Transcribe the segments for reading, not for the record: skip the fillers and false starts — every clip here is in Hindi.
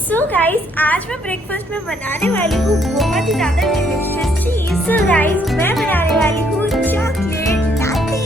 सो गाइस, आज मैं ब्रेकफास्ट में बनाने वाली हूँ बहुत ही ज्यादा डिलीशियस चीज। सो गाइस, मैं बनाने वाली हूँ चॉकलेट लाटे।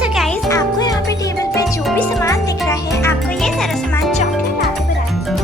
तो गाइस, आपको यहाँ पे टेबल पे जो भी सामान दिख रहा है, आपको ये सारा सामान चॉकलेट लाटे बनाना है।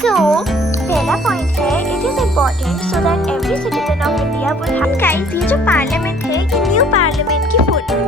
So, पहला पॉइंट है, it is important so that every citizen of India would have. Guys, ये जो पार्लियामेंट है, ये न्यू पार्लियामेंट की फोटो है।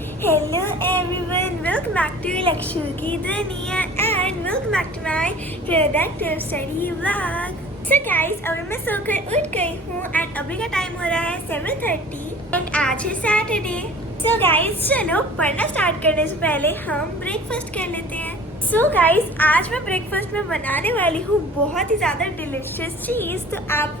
Hello everyone, welcome back to Lakshu की दुनिया and welcome back to my productive study vlog. So guys, अभी मैं सोकर उठ गई हूँ and अभी का टाइम हो रहा है 7:30 and आज है सैटरडे। So guys, चलो पढ़ना स्टार्ट करने से पहले हम ब्रेकफास्ट कर लेते हैं। So guys, आज मैं ब्रेकफास्ट में बनाने वाली हूँ बहुत ही ज्यादा डिलीशियस चीज, तो आप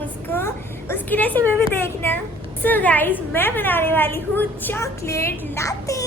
उसकी रेसिपी भी देखना। So guys, मैं बनाने वाली हूँ चॉकलेट लाटे।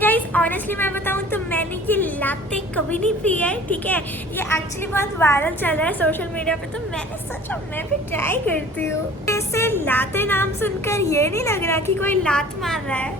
गाइस, ऑनेस्टली मैं बताऊँ तो मैंने ये लाटे कभी नहीं पिया है, ठीक है। ये एक्चुअली बहुत वायरल चल रहा है सोशल मीडिया पे, तो मैंने सोचा मैं भी ट्राई करती हूँ। ऐसे लाटे नाम सुनकर ये नहीं लग रहा कि कोई लात मार रहा है।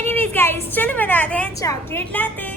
एनीवेज गाइस, चलो बनाते हैं चॉकलेट लाटे।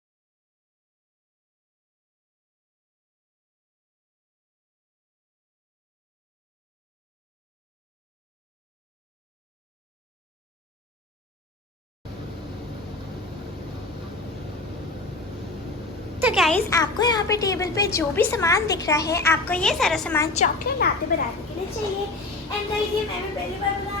तो गाइज, आपको यहाँ पे टेबल पे जो भी सामान दिख रहा है, आपको ये सारा सामान चॉकलेट लाटे बनाने के लिए चाहिए। एंड गाइज, ये मैं भी पहली बार बना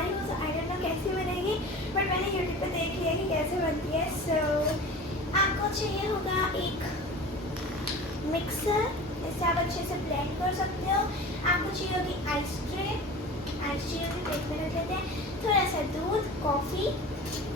रही हूँ, तो आई डोंट नो कैसे बनेगी, बट मैंने यूट्यूब पे देख लिया कि कैसे बनती है। सो आपको चाहिए होगा एक मिक्सर, इससे आप अच्छे से ब्लेंड कर सकते हो। आपको चाहिए होगी आइस चाहिए होगी, प्लेट में रख लेते हैं। थोड़ा सा दूध, coffee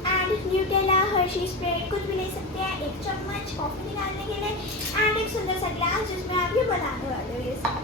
and Nutella, Hershey spread कुछ भी ले सकते हैं। एक चम्मच कॉफी निकालने के लिए एंड एक सुंदर सा ग्लास जिसमें आप ये बनाने वाले हो ये सब।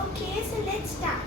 Okay, so let's start.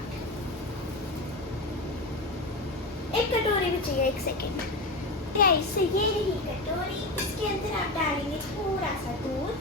एक कटोरी भी चाहिए, एक सेकेंड। गाइस, ये रही कटोरी, इसके अंदर आप डालेंगे थोड़ा सा दूध,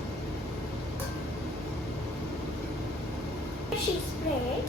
हर्शी स्प्रेड,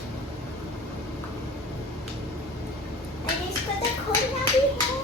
और इसको तो खोलना भी है।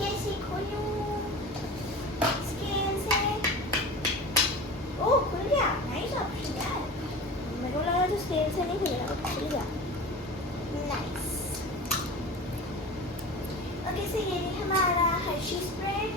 कैसे खोलूं? स्केल से। ओह, खुल गया। नाइस ऑप्शन यार, मेरे को लगा तो स्केल से नहीं खुलेगा, खुल गया। नाइस। ओके, सो ये नहीं हमारा हर्शी स्प्रेड।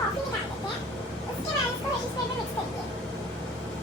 कॉफी निकाल लेते हैं, उसके बाद इसको हर्शी स्प्रेड में मिक्स करेंगे।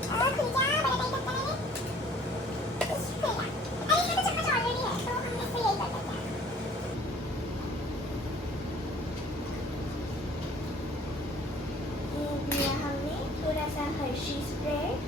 और खुल गया, बड़ा टाइट करना है। हर्शी स्प्रेड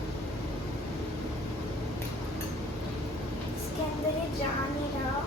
इसके अंदर ये जा नहीं रहा।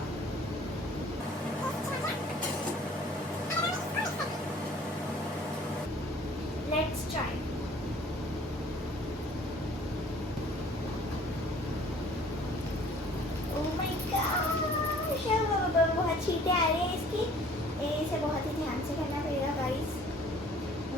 Let's try. Oh my gosh, बहुत छींटे आ रहे हैं इसकी। इसे बहुत ही ध्यान से करना पड़ेगा गाइस।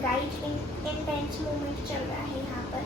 राइट इंटेंस मूवमेंट चल रहा है यहाँ पर।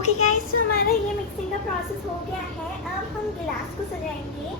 ओके गाइस, तो हमारा ये मिक्सिंग का प्रोसेस हो गया है। अब हम गिलास को सजाएंगे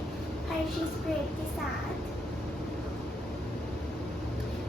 हर्शी स्प्रेड के साथ।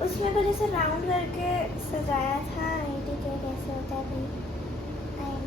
उसमें कुछ ऐसे राउंड करके सजाया था, नहीं ठीक है कैसे होता है भाई। आई एम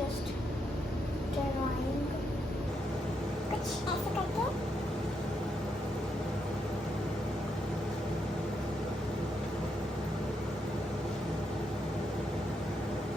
जस्ट ड्राइंग कुछ ऐसे करके।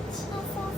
कुछ ऐसे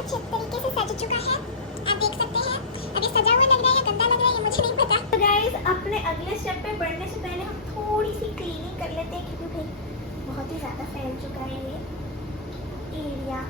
बहुत अच्छे तरीके से सज चुका है, आप देख सकते हैं। अभी सजा हुआ लग रहा है या गंदा लग रहा है ये मुझे नहीं पता। तो गाइस अपने अगले स्टेप पे बढ़ने से पहले हम थोड़ी सी क्लीनिंग कर लेते हैं, क्योंकि भाई बहुत ही ज़्यादा फैल चुका है ये एरिया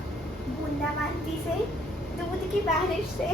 बूंदाबांदी से, दूध की बारिश से।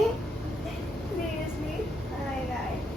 सीरियसली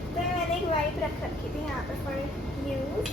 तो मैंने एक वाइप रख रखी थी यहाँ पर फॉर यूज।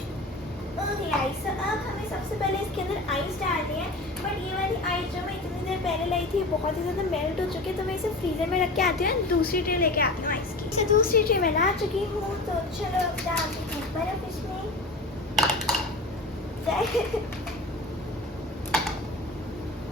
ओके गाइस, तो अब हमें सबसे पहले इसके अंदर आइस डालनी है, बट ये वाली आइस जो मैं इतनी देर पहले लाई थी बहुत ही ज़्यादा मेल्ट हो चुकी है, तो मैं इसे फ्रीजर में रख के आती हूँ, दूसरी ट्रे लेके आती हूँ आइस की। तो दूसरी ट्रे में ला चुकी हूँ, तो चलो डालती हूँ बर्फ इसमें।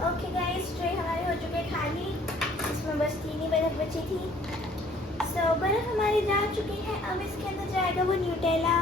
ओके गाइस, ट्रे हमारी हो चुकी है खाली, इसमें बस 3 ही बर्फ बची थी। सो बर्फ हमारी जा चुकी है, अब इसके अंदर जाएगा वो न्यूटेला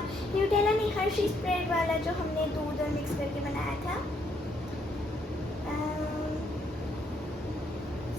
नहीं, हर्शी स्प्रेड वाला जो हमने दूध और मिक्स करके बनाया था।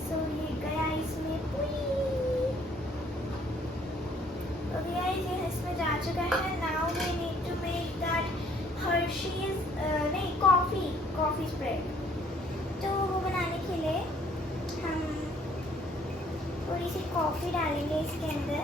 सो ये गया इसमें। ओके गाइस, ये इसमें जा चुका है। Now we need to make that Hershey's नहीं कॉफी स्प्रेड। तो वो बनाने के लिए हम थोड़ी सी कॉफ़ी डालेंगे इसके अंदर,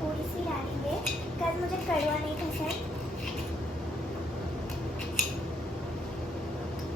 थोड़ी सी डालेंगे बिकॉज मुझे कड़वा नहीं पसंद।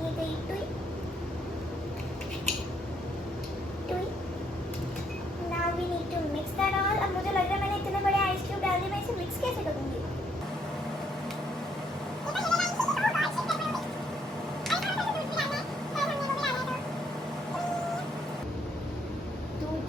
ये गई टुई। Now we need to mix that all. अब मुझे लग रहा है मैंने इतने बड़े आइस क्यूब डाल दिए, मैं इसे मिक्स कैसे करूँगी?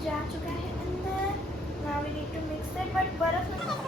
जा चुका है अंदर। Now we need to mix it, but बर्फ मिक्सिंग।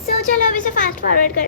सो चलो अब इसे फास्ट फॉरवर्ड कर।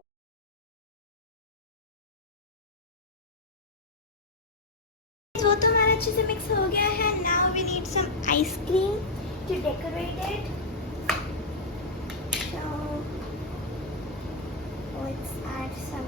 वो तो हमारा अच्छे से मिक्स हो गया है। Now we need some ice cream to decorate it. So let's add some.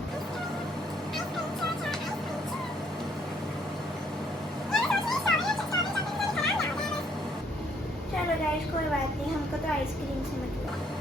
चलो गाइस, कोई बात नहीं, हमको तो आइसक्रीम से मतलब।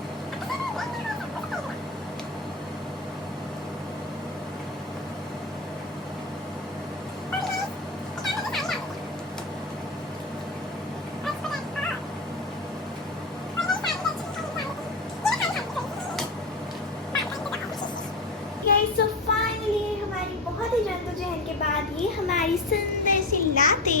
सो फाइनली हमारी बहुत ही जद्दोजहद के बाद ये हमारी सुंदर सी latte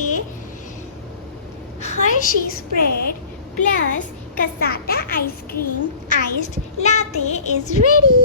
Hershey spread plus cassata ice cream iced latte is ready.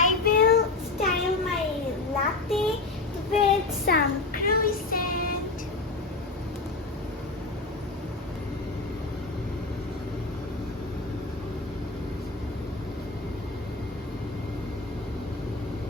I will style my latte with some croissant.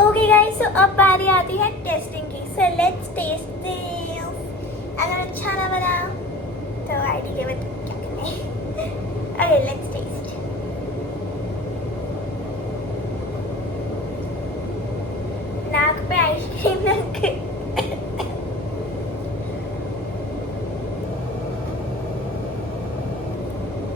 Okay guys, तो अब बारी आती है टेस्टिंग की। So let's test this. अगर अच्छा ना बना तो आईडी के बाद क्या करना है। Okay let's taste. नाक पे आइसक्रीम लग गई।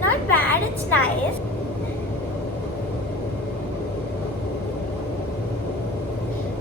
Not bad, it's nice.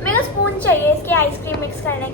मेरे को स्पून चाहिए इसकी आइसक्रीम मिक्स करने के।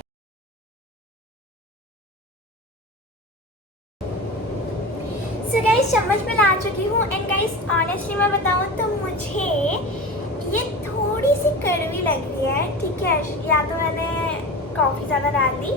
सो गाइस, चम्मच में ला चुकी हूँ एंड गाइस ऑनेस्टली मैं बताऊँ तो मुझे ये थोड़ी सी कड़वी लग रही है। ठीक है, या तो मैंने कॉफ़ी ज़्यादा डाल दी,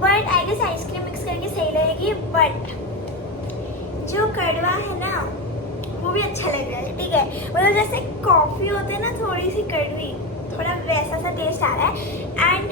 but I guess ice cream mix करके सही रहेगी। बट जो कड़वा है ना वो भी अच्छा लग रहा है। ठीक है, मतलब जैसे कॉफ़ी होती है ना थोड़ी सी कड़वी, थोड़ा वैसा सा टेस्ट आ रहा है एंड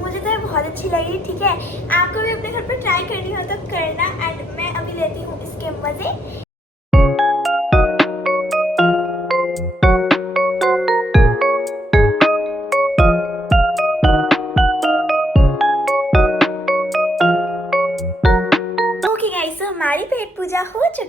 मुझे तो ये बहुत अच्छी लगी। ठीक है, आपको भी अपने घर पर ट्राई करनी हो तो करना। एंड मैं अभी लेती हूँ इसके मज़े।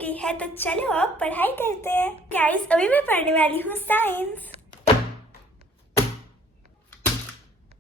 चुकी है, तो चलो अब पढ़ाई करते हैं। गाइस, अभी मैं पढ़ने वाली हूँ साइंस।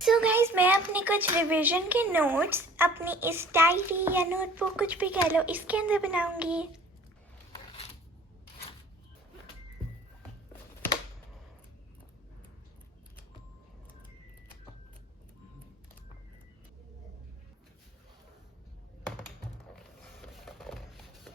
सो गाइस, मैं अपने कुछ रिवीजन के नोट्स अपनी इस डायरी या नोटबुक, कुछ भी कह लो, इसके अंदर बनाऊंगी।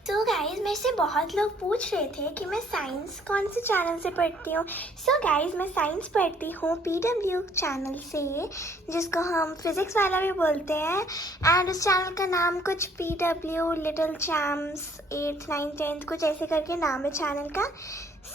तो गाइज, मेरे से बहुत लोग पूछ रहे थे कि मैं साइंस कौन से चैनल से पढ़ती हूँ। सो गाइज, मैं साइंस पढ़ती हूँ PW चैनल से, जिसको हम फिज़िक्स वाला भी बोलते हैं। एंड उस चैनल का नाम कुछ PW little champs 8th 9th 10th कुछ ऐसे करके नाम है चैनल का।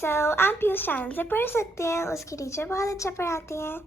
सो आप भी उस चैनल से पढ़ सकते हैं, उसकी टीचर बहुत अच्छा पढ़ाती हैं।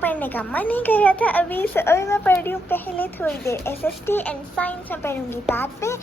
पढ़ने का मन नहीं कर रहा था अभी, सो अभी मैं पढ़ रही हूँ। पहले थोड़ी देर SST एंड साइंस में पढ़ूंगी, बाद में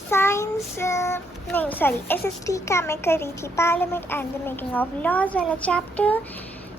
साइंस नहीं सॉरी SST का मैं कर रही थी parliament and the making of laws वाला चैप्टर,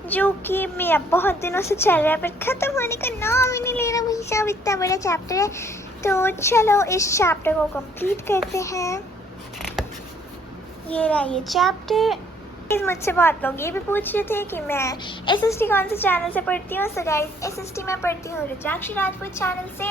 जो कि मेरा बहुत दिनों से चल रहा है पर ख़त्म होने का नाम ही नहीं ले रहा। वही सब इतना बड़ा चैप्टर है, तो चलो इस चैप्टर को कंप्लीट करते हैं। ये रहा ये चैप्टर। मुझसे बहुत लोग ये भी पूछ रहे थे कि मैं SST कौन से चैनल से पढ़ती हूँ। सो गाइस, SST मैं पढ़ती हूँ रुद्राक्षी राजपूत चैनल से।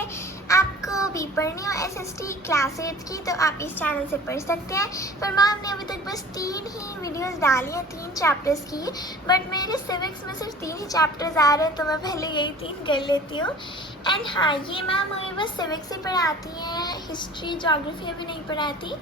आपको भी पढ़नी हो SST क्लास 8 की तो आप इस चैनल से पढ़ सकते हैं। पर मैम ने अभी तक बस 3 ही वीडियोस डाली हैं 3 चैप्टर्स की, बट मेरे सिविक्स में सिर्फ 3 ही चैप्टर्स आ रहे हैं, तो मैं पहले यही 3 कर लेती हूँ। एंड हाँ, ये मैम हमें बस सिविक्स से पढ़ाती हैं, हिस्ट्री जोग्राफी अभी नहीं पढ़ाती।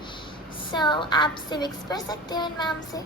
सो आप सिविक्स पढ़ सकते हो इन मैम से।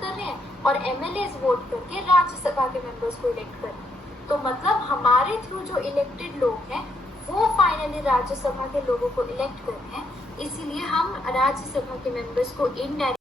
कर रहे हैं और MLAs वोट करके राज्यसभा के मेंबर्स को इलेक्ट कर रहे हैं। तो मतलब हमारे थ्रू जो इलेक्टेड लोग हैं वो फाइनली राज्यसभा के लोगों को इलेक्ट कर रहे हैं, इसीलिए हम राज्यसभा के मेंबर्स को इनडायरेक्ट।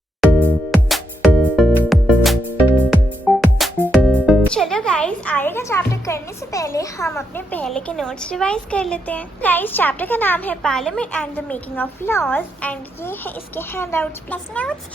चलो गाइस, आगे का चैप्टर करने से पहले हम अपने पहले के नोट्स रिवाइज कर लेते हैं। गाइस, चैप्टर का नाम है parliament and the making of laws, and ये है इसके हैंडआउट्स प्लस नोट्स।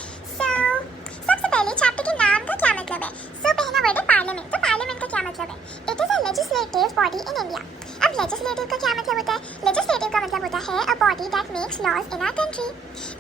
सबसे पहले चैप्टर के नाम का क्या मतलब है। पहला वर्ड है पार्लियामेंट। तो पार्लियामेंट का क्या मतलब है? It is a legislative body in India. अब लेजिस्लेटिव का क्या मतलब होता है? लेजिस्लेटिव का मतलब होता है a body that makes laws in our country.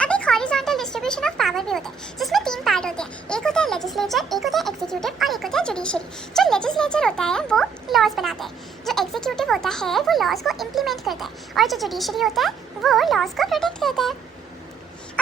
अब एक हॉरिजॉन्टल डिस्ट्रीब्यूशन ऑफ पावर भी होता है, जिसमें 3 पार्ट होते हैं। एक होता है लेजिस्लेचर, एक होता है एग्जीक्यूटिव और एक होता है जुडिशरी। जो लेजिस्लेचर होता है वो लॉज बनाता है, जो एग्जीक्यूटिव होता है वो लॉज को इम्प्लीमेंट करता है, और जो जुडिशरी होता है वो लॉज को प्रोटेक्ट करता है।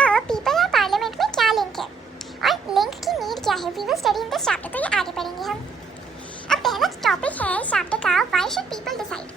अब पीपल और पार्लियामेंट में क्या लिंक है और लिंक की नीड क्या है, we will study in this chapter. तो ये आगे पढ़ेंगे हम। अब पहला टॉपिक है चैप्टर का, why should people decide.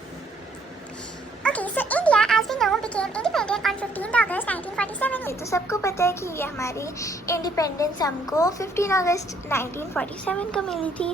Okay, so India as we know became independent on 15 August 1947। ये तो सबको पता है कि ये हमारी इंडिपेंडेंस हमको 15 अगस्त 1947 को मिली थी।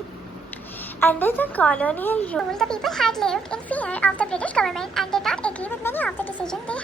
Under the colonial rule the people had lived in fear of the British government and did not agree with many of the decision they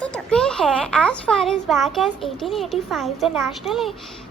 took. फिर है as far as back as 1885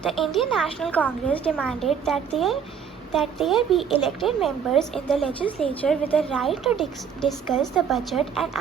the Indian National Congress demanded that there be elected members in the legislature with the right to discuss the budget and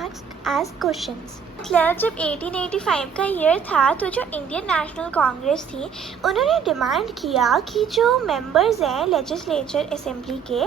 ask questions. मतलब जब 1885 का ईयर था तो जो इंडियन नेशनल कांग्रेस थी उन्होंने डिमांड किया कि जो मेंबर्स हैं लेजिस्लेचर असेंबली के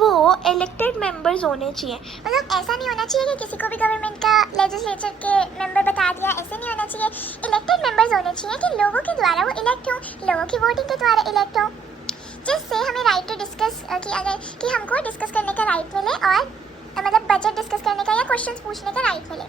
वो इलेक्टेड मेंबर्स होने चाहिए। मतलब ऐसा नहीं होना चाहिए कि किसी को भी गवर्नमेंट का लेजिस्लेचर के मेंबर बता दिया, ऐसे नहीं होना चाहिए। इलेक्टेड मेंबर्स होने चाहिए कि लोगों के द्वारा वो इलेक्ट हों, लोगों की वोटिंग के द्वारा इलेक्ट हों, जिससे हमें राइट टू डिस्कस कि हमको डिस्कस करने का राइट मिले और मतलब बजट डिस्कस करने का या क्वेश्चंस पूछने का राइट मिले।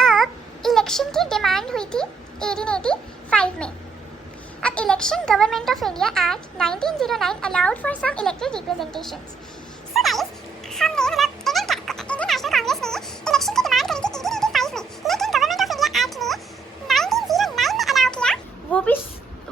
अब इलेक्शन की डिमांड हुई थी 1885 में। अब election government of India act 1909 allowed for some elected representations. So guys, हमने मतलब इंडियन नेशनल कांग्रेस ने इलेक्शन की डिमांड करी थी 1885 में, लेकिन गवर्नमेंट ऑफ इंडिया एक्ट ने 1909 में अलाउ किया।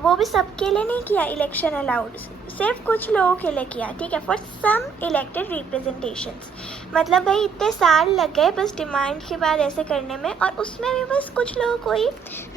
वो भी सबके लिए नहीं किया इलेक्शन अलाउड, सिर्फ कुछ लोगों के लिए किया, ठीक है, फॉर सम इलेक्टेड रिप्रेजेंटेशंस। मतलब भाई इतने साल लग गए बस डिमांड के बाद ऐसे करने में, और उसमें भी बस कुछ लोगों को ही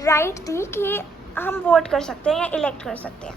राइट थी कि हम वोट कर सकते हैं या इलेक्ट कर सकते हैं।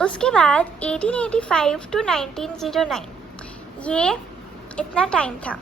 उसके बाद 1885 टू 1909 ये इतना टाइम था।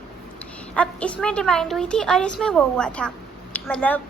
अब इसमें डिमांड हुई थी और इसमें वो हुआ था, मतलब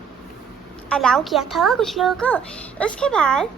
अलाउ किया था कुछ लोगों को। उसके बाद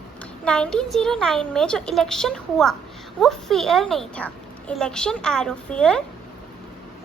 1909 में जो इलेक्शन हुआ वो फेयर नहीं था, इलेक्शन एरो फेयर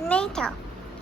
नहीं था,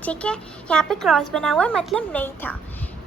ठीक है, यहाँ पे क्रॉस बना हुआ है, मतलब नहीं था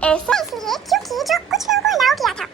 ऐसा। इसलिए क्योंकि जो कुछ लोगों को अलाउ किया था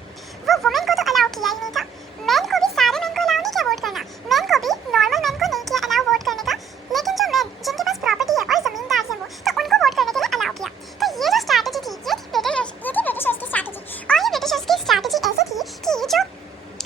वो वुमेन को तो अलाउ किया ही नहीं था। मैन को भी, सारे मैन को अलाउ नहीं किया वोट करना, मैन को भी, नॉर्मल मैन को नहीं किया अलाउ वोट करने का, लेकिन जो मैन जिनके पास प्रॉपर्टी है और जमींदार हैं वो, तो उनको वोट करने के लिए अलाउ किया। तो ये जो स्ट्रैटेजी थी ये थी ब्रिटिशर्स की स्ट्रैटेजी। और ये ब्रिटिशर्स की स्ट्रैटेजी ऐसी थी कि जो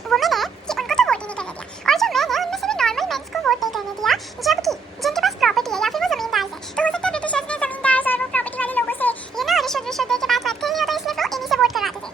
वुमेन है कि उनको तो वोट ही नहीं करने दिया, और जो मैन है उनमें से भी नॉर्मल मैन्स को वोट नहीं करने दिया, जबकि जिनके पास प्रॉपर्टी है या फिर वो जमींदार है, तो हो सकता है ब्रिटिशर्स ने जमींदार और वो प्रॉपर्टी वाले लोगों से ये ना रिश्वत दे के बात करनी होता, इसलिए वो इन्हीं से वोट करवाते थे।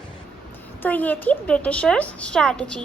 तो ये थी Britishers strategy,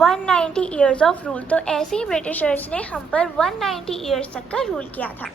190 years of rule. तो ऐसे ही ब्रिटिशर्स ने हम पर 190 ईयर्स तक का रूल किया था।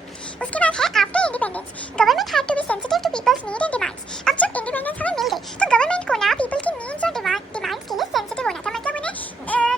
उसके बाद है after independence, government had to be sensitive to people's need and demands. अब जब इंडिपेंडेंस हमें मिल गई तो गवर्नमेंट को ना पीपल की नीड्स और डिमांड्स के लिए सेंसिटिव होना था, मतलब उन्हें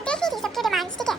देखनी थी सबकी डिमांड्स, ठीक है।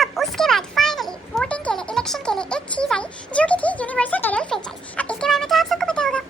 अब उसके बाद फाइनली वोटिंग के लिए, इलेक्शन के लिए एक चीज आई जो कि थी यूनिवर्सल एडल्ट फ्रेंचाइज। अब इसके बारे में तो आप सबको पता होगा।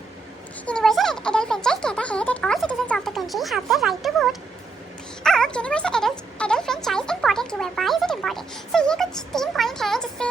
यूनिवर्सल एडल्ट फ्रेंचाइज कहता है that all citizens of the country have the right to vote. अब यूनिवर्सल एडल्ट फ्रेंचाइज इंपॉर्टेंट क्यों है, why is it important? So ये कुछ 3 पॉइंट है जिससे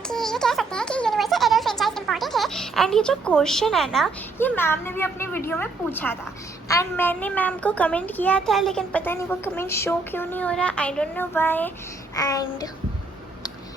कि ये कह सकते हैं कि यूनिवर्सल एडल्ट फ्रेंचाइज इंपॉर्टेंट है। एंड ये जो क्वेश्चन है ना, ये मैम ने भी अपनी वीडियो में पूछा था, एंड मैंने मैम को कमेंट किया था, लेकिन पता नहीं वो कमेंट शो क्यों नहीं हो रहा, I don't know why, and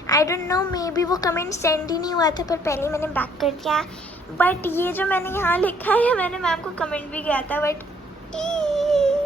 I don't know, may be वो कमेंट सेंड ही नहीं हुआ था, पर पहले मैंने बैक कर दिया। बट ये जो मैंने यहाँ लिखा है, मैंने मैम को कमेंट भी किया था, बट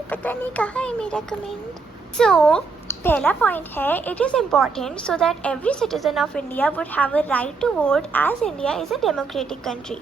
पता नहीं कहाँ है मेरा कमेंट। सो पहला पॉइंट है, it is important so that every citizen of India would have a right to vote as India is a democratic country.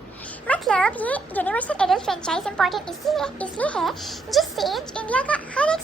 मतलब ये यूनिवर्सल एडल्ट फ्रेंचाइज इंपॉर्टेंट इसलिए है जिससे इंडिया का हर एक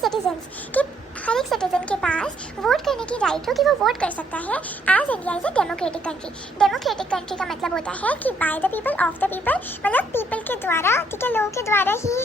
सिटीजन के पास वोट करने की राइट हो कि वो वोट कर सकता है as India is a democratic country. Democratic country का मतलब होता है कि by the people of the people, मतलब पीपल के द्वारा, ठीक है, लोगों के द्वारा ही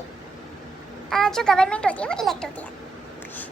जो गवर्नमेंट होती है वो इलेक्ट होती है।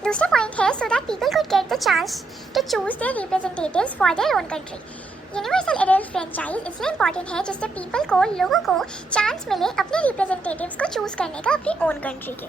दूसरा पॉइंट है so that people could get the chance to choose their representatives for their own country. Universal adult franchise इसलिए इंपॉर्टेंट है जिससे पीपल को, लोगों को चांस मिले अपने रिप्रेजेंटेटिव्स को चूज करने का अपनी ओन कंट्री के।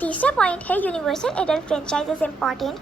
तीसरा पॉइंट है universal adult franchise is important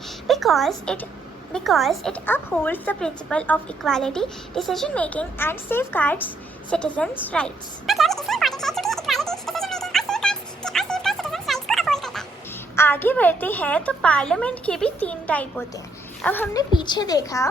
because it upholds the principle of equality, decision making and safeguards citizens' rights. आगे बढ़ते हैं तो पार्लियामेंट के भी 3 टाइप होते हैं। अब हमने पीछे देखा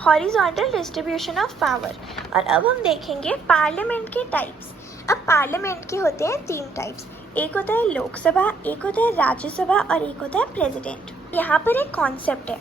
हॉरिजॉन्टल डिस्ट्रीब्यूशन ऑफ पावर, और अब हम देखेंगे पार्लियामेंट के टाइप्स। अब पार्लियामेंट के होते हैं 3 टाइप्स, एक होता है लोकसभा, एक होता है राज्यसभा और एक होता है प्रेसिडेंट। यहाँ पर एक कॉन्सेप्ट है,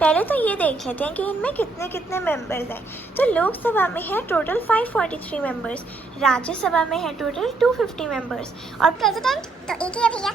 पहले तो ये देख लेते हैं कि इनमें कितने कितने मेंबर्स हैं। तो लोकसभा में है टोटल 543 मेंबर्स, राज्यसभा में है टोटल 250 मेंबर्स, और प्रेसिडेंट तो एक ही है भैया।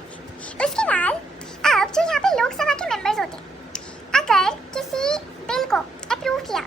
उसके बाद अब जो यहाँ पे लोकसभा के मेंबर्स होते हैं, अगर किसी बिल को अप्रूव किया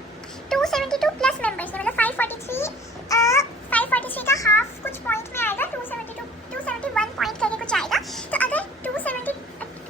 272 प्लस मेंबर्स ने, मतलब 543 का हाफ कुछ पॉइंट में आएगा, 271 पॉइंट करके कुछ आएगा। तो अगर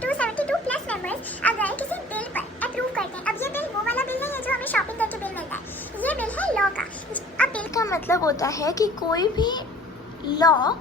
272 प्लस मेंबर्स अगर किसी बिल पर अप्रूव करते हैं, अब ये बिल वो वाला बिल नहीं है जो हमें शॉपिंग करके बिल मिलता है, ये बिल है लॉ का। अब बिल का मतलब होता है कि कोई भी लॉ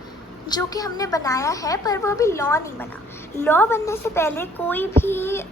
जो कि हमने बनाया है पर वो अभी लॉ नहीं बना, लॉ बनने से पहले कोई भी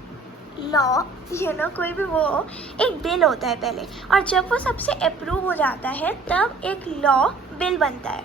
लॉ कोई भी वो एक बिल होता है पहले, और जब वो सबसे अप्रूव हो जाता है तब एक लॉ बिल बनता है,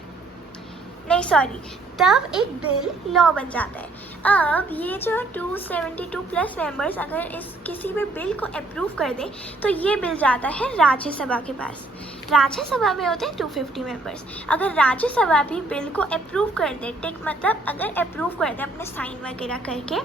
नहीं सॉरी, तब एक बिल लॉ बन जाता है। अब ये जो 272 प्लस मेंबर्स अगर इस किसी भी बिल को अप्रूव कर दें तो ये बिल जाता है राज्यसभा के पास। राज्यसभा में होते हैं 250 मेंबर्स। अगर राज्यसभा भी बिल को अप्रूव कर दे, टिक मतलब अगर अप्रूव कर दे अपने साइन वगैरह करके,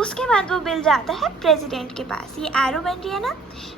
उसके बाद वो बिल जाता है प्रेसिडेंट के पास। ये एरो बन रही है ना,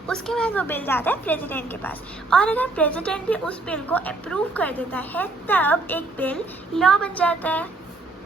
उसके बाद वो बिल जाता है प्रेसिडेंट के पास, और अगर प्रेसिडेंट भी उस बिल को अप्रूव कर देता है तब एक बिल लॉ बन जाता है।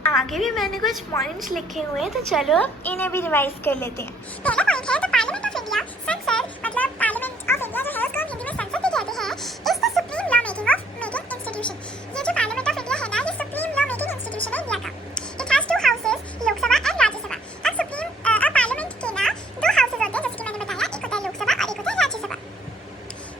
आगे भी मैंने कुछ पॉइंट्स लिखे हुए हैं, तो चलो इन्हें भी रिवाइज कर लेते हैं। पहला पॉइंट है तो पार्लियामेंट ऑफ इंडिया, संसद, मतलब पार्लियामेंट ऑफ इंडिया जो है उसको हम हिंदी में संसद भी कहते हैं, इज द इंस्टीट्यूशन। ये जो पार्लियामेंट ऑफ इंडिया है ना, ये सुप्रीम लॉ मेकिंग इंस्टीट्यूशन है इंडिया का। It has 2 houses, Lok Sabha and Rajya Sabha. अब पार्लियामेंट के ना 2 हाउसेस होते हैं, जैसे कि मैंने बताया, एक होता है लोकसभा और एक होता है राज्यसभा।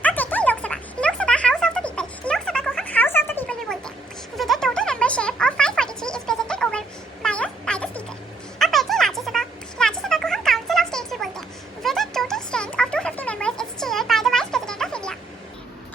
अब देखते हैं Lok Sabha. Lok Sabha house of the people. Lok Sabha को हम हाउस ऑफ द पीपल भी बोलते हैं। With a total membership of 543 is presented over by the speaker. अब देखते हैं राज्यसभा। राज्यसभा को हम काउंसिल ऑफ स्टेट्स भी बोलते हैं। With a total strength of 250 members is chaired by the vice president of India.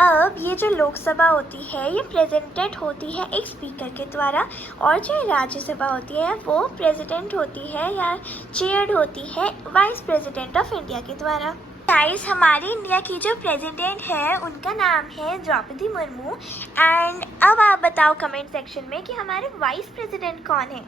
अब ये जो लोकसभा होती है ये प्रेजेंटेड होती है एक स्पीकर के द्वारा, और जो राज्यसभा होती है वो प्रेसिडेंट होती है या चेयर्ड होती है वाइस प्रेसिडेंट ऑफ इंडिया के द्वारा। गाइस, हमारी इंडिया की जो प्रेसिडेंट है उनका नाम है द्रौपदी मुर्मू। एंड अब आप बताओ कमेंट सेक्शन में कि हमारे वाइस प्रेसिडेंट कौन है।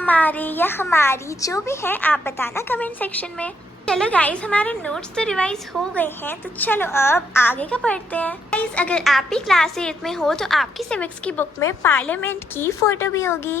हमारे या हमारी जो भी है आप बताना कमेंट सेक्शन में। चलो गाइस, हमारे नोट्स तो रिवाइज हो गए हैं, तो चलो अब आगे का पढ़ते हैं। गाइस, अगर आप भी क्लास 8 में हो तो आपकी सिविक्स की बुक में पार्लियामेंट की फोटो भी होगी।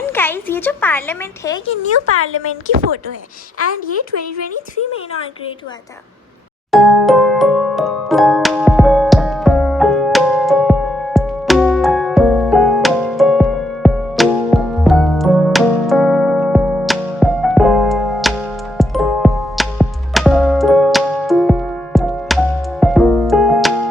गाइस, ये जो पार्लियामेंट है ये न्यू पार्लियामेंट की फोटो है एंड ये 2023 में इनॉग्रेट हुआ था।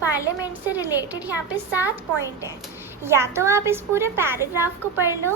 पार्लियामेंट से रिलेटेड यहाँ पे 7 पॉइंट हैं। या तो आप इस पूरे पैराग्राफ को पढ़ लो,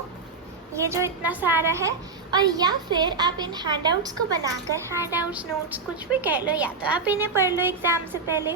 ये जो इतना सारा है, और या फिर आप इन हैंडआउट्स को बनाकर हैंडआउट्स नोट्स कुछ भी कह लो, या तो आप इन्हें पढ़ लो एग्जाम से पहले।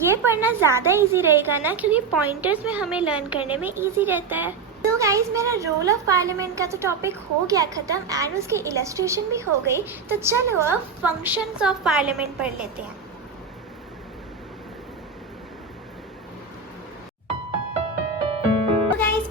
ये पढ़ना ज़्यादा इजी रहेगा ना, क्योंकि पॉइंटर्स में हमें लर्न करने में इजी रहता है। तो गाइज, मेरा रोल ऑफ पार्लियामेंट का तो टॉपिक हो गया ख़त्म एंड उसकी इलस्ट्रेशन भी हो गई। तो चलो अब फंक्शंस ऑफ पार्लियामेंट पढ़ लेते हैं।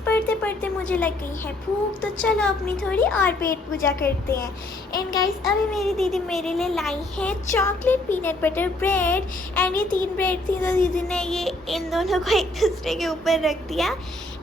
पढ़ते पढ़ते मुझे लग गई है भूख, तो चलो अपनी थोड़ी और पेट पूजा करते हैं। एंड गाइस, अभी मेरी दीदी मेरे लिए लाई है chocolate peanut butter bread. And ये 3 ब्रेड थी तो दीदी ने ये इन दोनों को एक दूसरे के ऊपर रख दिया।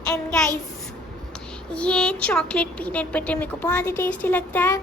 एंड गाइस, ये चॉकलेट पीनट बटर मेरे को बहुत ही टेस्टी लगता है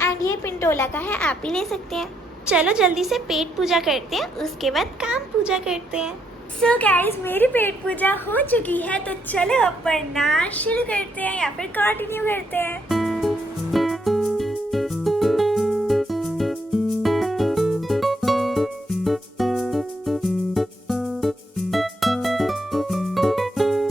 एंड ये पिंटोला का है, आप भी ले सकते हैं। चलो जल्दी से पेट पूजा करते हैं, उसके बाद काम पूजा करते हैं। सो गाइस, मेरी पेट पूजा हो चुकी है, तो चलो अब पढ़ना शुरू करते हैं या फिर कंटिन्यू करते हैं।